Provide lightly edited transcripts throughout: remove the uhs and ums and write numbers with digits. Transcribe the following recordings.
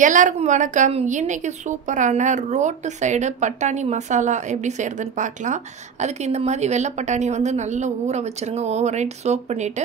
எல்லாருக்கும் வணக்கம். இன்னைக்கு சூப்பரான ரோட்டு சைடு பட்டாணி மசாலா எப்படி செய்கிறதுன்னு பார்க்கலாம். அதுக்கு இந்த மாதிரி வெள்ளை பட்டாணியை நல்லா ஊற வச்சுருங்க. ஓவர் நைட் சோக் பண்ணிவிட்டு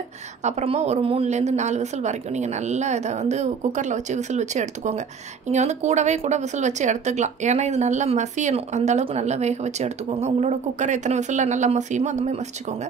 அப்புறமா ஒரு 3லேருந்து 4 விசில் வரைக்கும் நீங்கள் நல்லா இதை குக்கரில் வச்சு விசில் வச்சு எடுத்துக்கோங்க. நீங்கள் கூடவே விசில் வச்சு எடுத்துக்கலாம். ஏன்னா இது நல்லா மசியணும். அந்த அளவுக்கு நல்லா வேக வச்சு எடுத்துக்கோங்க. உங்களோட குக்கர் எத்தனை விசிலில் நல்லா மசியுமோ அந்த மாதிரி மசிச்சுக்கோங்க.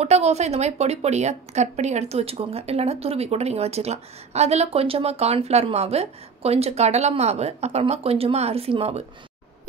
முட்டைக்கோஸை இந்த மாதிரி பொடி பொடியாக கட் பண்ணி எடுத்து வச்சுக்கோங்க. இல்லைனா துருவி கூட நீங்கள் வச்சுக்கலாம். அதில் கொஞ்சமாக கார்ன்ஃப்ளவர் மாவு, கொஞ்சம் கடலை மாவு, அப்புறமா கொஞ்சமாக அரிசி மாவு,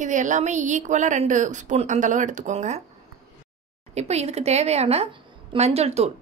இது எல்லாமே ஈக்குவலாக 2 ஸ்பூன் அந்தளவு எடுத்துக்கோங்க. இப்போ இதுக்கு தேவையான மஞ்சள் தூள்,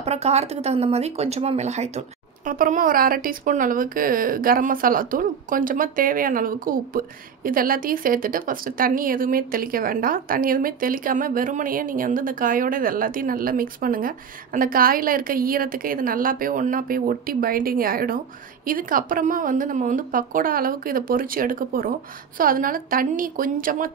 அப்புறம் காரத்துக்கு தகுந்த மாதிரி கொஞ்சமாக மிளகாய் தூள், அப்புறமா ஒரு 1/2 டீஸ்பூன் அளவுக்கு கரம் மசாலா தூள், கொஞ்சமாக தேவையான அளவுக்கு உப்பு, இது எல்லாத்தையும் சேர்த்துட்டு ஃபஸ்ட்டு தண்ணி எதுவுமே தெளிக்க வேண்டாம். தண்ணி எதுவுமே தெளிக்காமல் வெறுமனையே நீங்கள் இந்த காயோடு இது எல்லாத்தையும் நல்லா மிக்ஸ் பண்ணுங்கள். அந்த காயில் இருக்க ஈரத்துக்கு இது நல்லா ஒன்றா ஒட்டி பைண்டிங் ஆகிடும். இதுக்கப்புறமா நம்ம பக்கோடா அளவுக்கு இதை பொரித்து எடுக்க போகிறோம். ஸோ அதனால் தண்ணி கொஞ்சமாக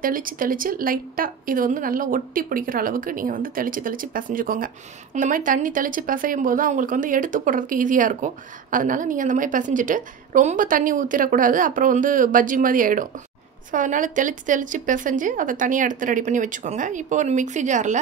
தெளித்து லைட்டாக இது நல்லா ஒட்டி பிடிக்கிற அளவுக்கு நீங்கள் தெளித்து பிசைஞ்சுக்கோங்க. இந்த மாதிரி தண்ணி தெளித்து பிசையும் போது தான் அவங்களுக்கு எடுத்து போடுறதுக்கு ஈஸியாக இருக்கும். அதனால் நீங்கள் அந்த மாதிரி பிசைஞ்சிட்டு ரொம்ப தண்ணி ஊற்றிடக்கூடாது, அப்புறம் பஜ்ஜி மாதிரி ஆகிடும். ஸோ அதனால் தெளித்து பிசைஞ்சு அதை தனியாக எடுத்து ரெடி பண்ணி வச்சுக்கோங்க. இப்போ ஒரு மிக்ஸி ஜாரில்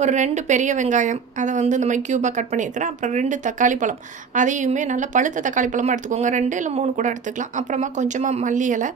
ஒரு 2 பெரிய வெங்காயம், அதை இந்த மாதிரி க்யூபாக கட் பண்ணியிருக்கிறேன். அப்புறம் 2 தக்காளி பழம், அதையுமே நல்லா பழுத்த தக்காளி பழமாக எடுத்துக்கோங்க. 2 இல்லை 3 கூட எடுத்துக்கலாம். அப்புறமா கொஞ்சமாக மல்லி இலை,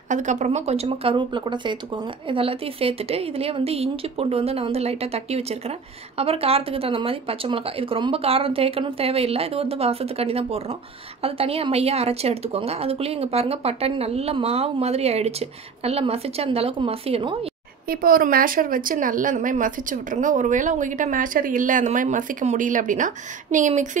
அதுக்கப்புறமா கொஞ்சமாக கருவேப்பிலை கூட சேர்த்துக்கோங்க. இதெல்லாத்தையும் சேர்த்துட்டு இதுலேயே இஞ்சி பூண்டு நான் லைட்டாக தட்டி வச்சுருக்கிறேன். அப்புறம் காரத்துக்கு தகுந்த மாதிரி பச்சை மிளகாய், இதுக்கு ரொம்ப காரம் தேய்க்கணும் தேவையில்லை. இது வாசத்துக்காண்டி தான் போடுறோம். அது தனியாக மையாக அரைச்சி எடுத்துக்கோங்க. அதுக்குள்ளேயே இங்கே பாருங்கள் பட்டாணி நல்லா மாவு மாதிரி ஆயிடுச்சு. நல்லா மசிச்சு அந்த அளவுக்கு மசியணும். இப்போ ஒரு மேஷர் வச்சு நல்லா அந்த மாதிரி மசிச்சு விட்ருங்க. ஒருவேளை உங்ககிட்ட மேஷர் இல்லை, அந்த மாதிரி மசிக்க முடியல அப்படின்னா நீங்கள் மிக்ஸி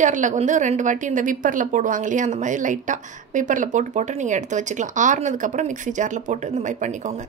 ஜாரில் 2 வாட்டி இந்த விப்பரில் போடுவாங்க இல்லையா, அந்த மாதிரி லைட்டாக விப்பரில் போட்டு நீங்கள் எடுத்து வச்சுக்கலாம். ஆறுனதுக்கப்புறம் மிக்ஸி ஜாரில் போட்டு இந்த மாதிரி பண்ணிக்கோங்க.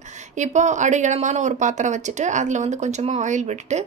இப்போது அடிகனமான ஒரு பாத்திரம் வச்சுட்டு அதில் கொஞ்சமாக ஆயில் விட்டுட்டு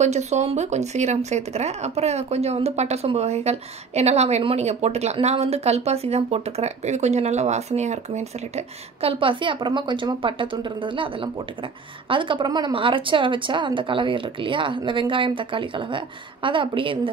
கொஞ்சம் சோம்பு, கொஞ்சம் சீரகம் சேர்த்துக்கிறேன். அப்புறம் கொஞ்சம் பட்டை சோம்பு வகைகள் என்னெல்லாம் வேணுமோ நீங்கள் போட்டுக்கலாம். நான் கல்பாசி தான் போட்டுக்கிறேன். இது கொஞ்சம் நல்லா வாசனையாக இருக்குமேன்னு சொல்லிட்டு கல்பாசி, அப்புறமா கொஞ்சமாக பட்டை துண்டு இருந்ததில் அதெல்லாம் போட்டுக்கிறேன். அதுக்கப்புறமா நம்ம அரைச்ச வச்சா அந்த கலவையில் இருக்கு இல்லையா, இந்த வெங்காயம் தக்காளி கலவை, அதை அப்படியே இந்த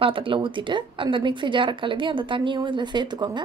பாத்திரத்தில் ஊற்றிட்டு அந்த மிக்ஸி ஜாரை கழுவி அந்த தண்ணியும் இதில் சேர்த்துக்கோங்க.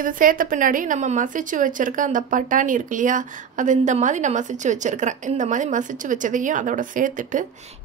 இது சேர்த்த பின்னாடி நம்ம மசிச்சு வச்சுருக்க அந்த பட்டாணி இருக்கு இல்லையா, அது இந்த மாதிரி நான் மசிச்சு வச்சுருக்கிறேன். இந்த மாதிரி மசிச்சு வச்சதையும் அதோட சேர்த்துட்டு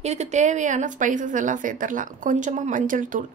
இதுக்கு தேவையான ஸ்பைசஸ் எல்லாம் சேர்த்துடலாம். கொஞ்சமாக மஞ்சள் தூள்,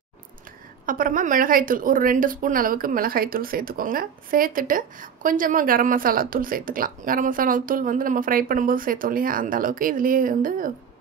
அப்புறமா மிளகாய்த்தூள், ஒரு 2 ஸ்பூன் அளவுக்கு மிளகாய்த்தூள் சேர்த்துக்கோங்க. சேர்த்துட்டு கொஞ்சமாக கரம் மசாலா தூள் சேர்த்துக்கலாம். கரம் மசாலா தூள் நம்ம ஃப்ரை பண்ணும்போது சேர்த்தோம் இல்லையா, அந்த அளவுக்கு இதுலேயே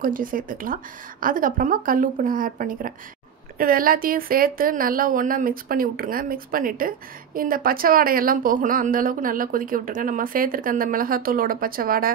கொஞ்சம் சேர்த்துக்கலாம். அதுக்கப்புறமா கல் உப்பு நான் ஆட் பண்ணிக்கிறேன். இது எல்லாத்தையும் சேர்த்து நல்லா ஒன்றா மிக்ஸ் பண்ணி விட்ருங்க. மிக்ஸ் பண்ணிவிட்டு இந்த பச்சை வாடையெல்லாம் போகணும், அந்தளவுக்கு நல்லா கொதிக்க விட்ருங்க. நம்ம சேர்த்துருக்க அந்த மிளகாத்தூளோட பச்சை வாடை,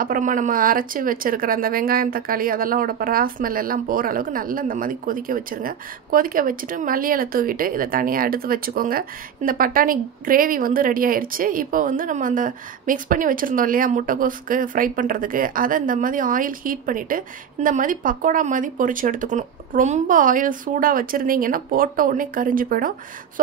அப்புறமா நம்ம அரைச்சி வச்சுருக்கிற அந்த வெங்காயம் தக்காளி அதெல்லாம் ரா ஸ்மெல் எல்லாம் போகிற அளவுக்கு நல்லா இந்த மாதிரி கொதிக்க வச்சுருங்க. கொதிக்க வச்சுட்டு மல்லி இலை தூவிட்டு இதை தனியாக எடுத்து வச்சுக்கோங்க. இந்த பட்டாணி கிரேவி ரெடி ஆயிடுச்சு. இப்போ நம்ம அந்த மிக்ஸ் பண்ணி வச்சுருந்தோம் இல்லையா முட்டைக்கோஸுக்கு ஃப்ரை பண்ணுறதுக்கு, அதை இந்த மாதிரி ஆயில் ஹீட் பண்ணிவிட்டு இந்த மாதிரி பக்கோடா மாதிரி பொரிச்சு எடுத்துக்கணும். ரொம்ப ஆயில் சூடாக வச்சுருந்தீங்கன்னா போட்ட உடனே கரிஞ்சு போயிடும். ஸோ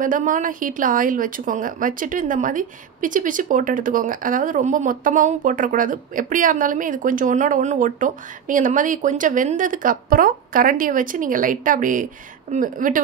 மிதமான ஹீட்டில் ஆயில் வச்சுக்கோங்க. வச்சுட்டு இந்த மாதிரி பிச்சு போட்டு எடுத்துக்கோங்க. அதாவது ரொம்ப மொத்தமாகவும் போட்டுறக்கூடாது. எப்படியா இருந்தாலுமே இது கொஞ்சம் ஒன்றோட ஒன்று ஒட்டும். நீங்கள் இந்த மாதிரி கொஞ்சம் வெந்ததுக்கு அப்புறம் கரண்டியை வச்சு நீங்கள் லைட்டாக அப்படி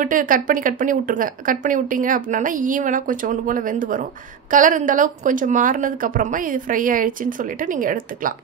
விட்டு கட் பண்ணி விட்ருங்க. கட் பண்ணி விட்டீங்க அப்படின்னா ஈவனாக கொஞ்சம் ஒன்று போல் வெந்து வரும். கலர் இந்த அளவுக்கு கொஞ்சம் மாறினதுக்கப்புறமா இது ஃப்ரை ஆகிடுச்சின்னு சொல்லிவிட்டு நீங்கள் எடுத்துக்கலாம்.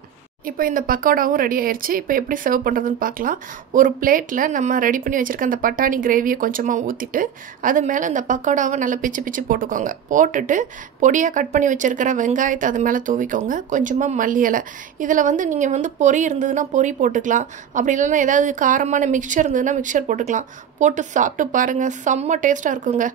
இப்போ இந்த பக்கோடாவும் ரெடி ஆயிடுச்சு. இப்போ எப்படி சர்வ் பண்ணுறதுன்னு பார்க்கலாம். ஒரு பிளேட்டில் நம்ம ரெடி பண்ணி வச்சுருக்க அந்த பட்டாணி கிரேவியை கொஞ்சமாக ஊற்றிட்டு அது மேலே இந்த பக்கோடாவை நல்லா பிச்சு போட்டுக்கோங்க. போட்டுட்டு பொடியாக கட் பண்ணி வச்சுருக்கிற வெங்காயத்தை அது மேலே தூவிக்கோங்க. கொஞ்சமாக மல்லி இலை, இதில் நீங்கள் பொரி இருந்ததுன்னா பொரி போட்டுக்கலாம். அப்படி இல்லைன்னா ஏதாவது காரமான மிக்சர் இருந்ததுன்னா மிக்சர் போட்டுக்கலாம். போட்டு சாப்பிட்டு பாருங்கள், செம்ம டேஸ்ட்டாக இருக்குங்க.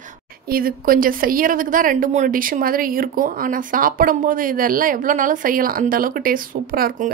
இது கொஞ்சம் செய்யறதுக்கு தான் 2-3 டிஷ்ஷு மாதிரி இருக்கும். ஆனால் சாப்பிடும்போது இதெல்லாம் எவ்வளோ நாளும் செய்யலாம். அந்த அளவுக்கு டேஸ்ட் சூப்பராக இருக்குங்க.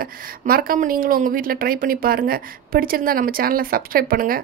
மறக்காமல் நீங்களும் உங்கள் வீட்டில் ட்ரை பண்ணி பாருங்கள். பிடிச்சிருந்தா நம்ம சேனலை சப்ஸ்கிரைப் பண்ணுங்கள்.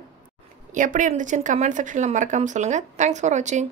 எப்படி இருந்துச்சுன்னு கமெண்ட் செக்ஷனில் மறக்காமல் சொல்லுங்கள். தேங்க்ஸ் ஃபார் வாட்சிங்.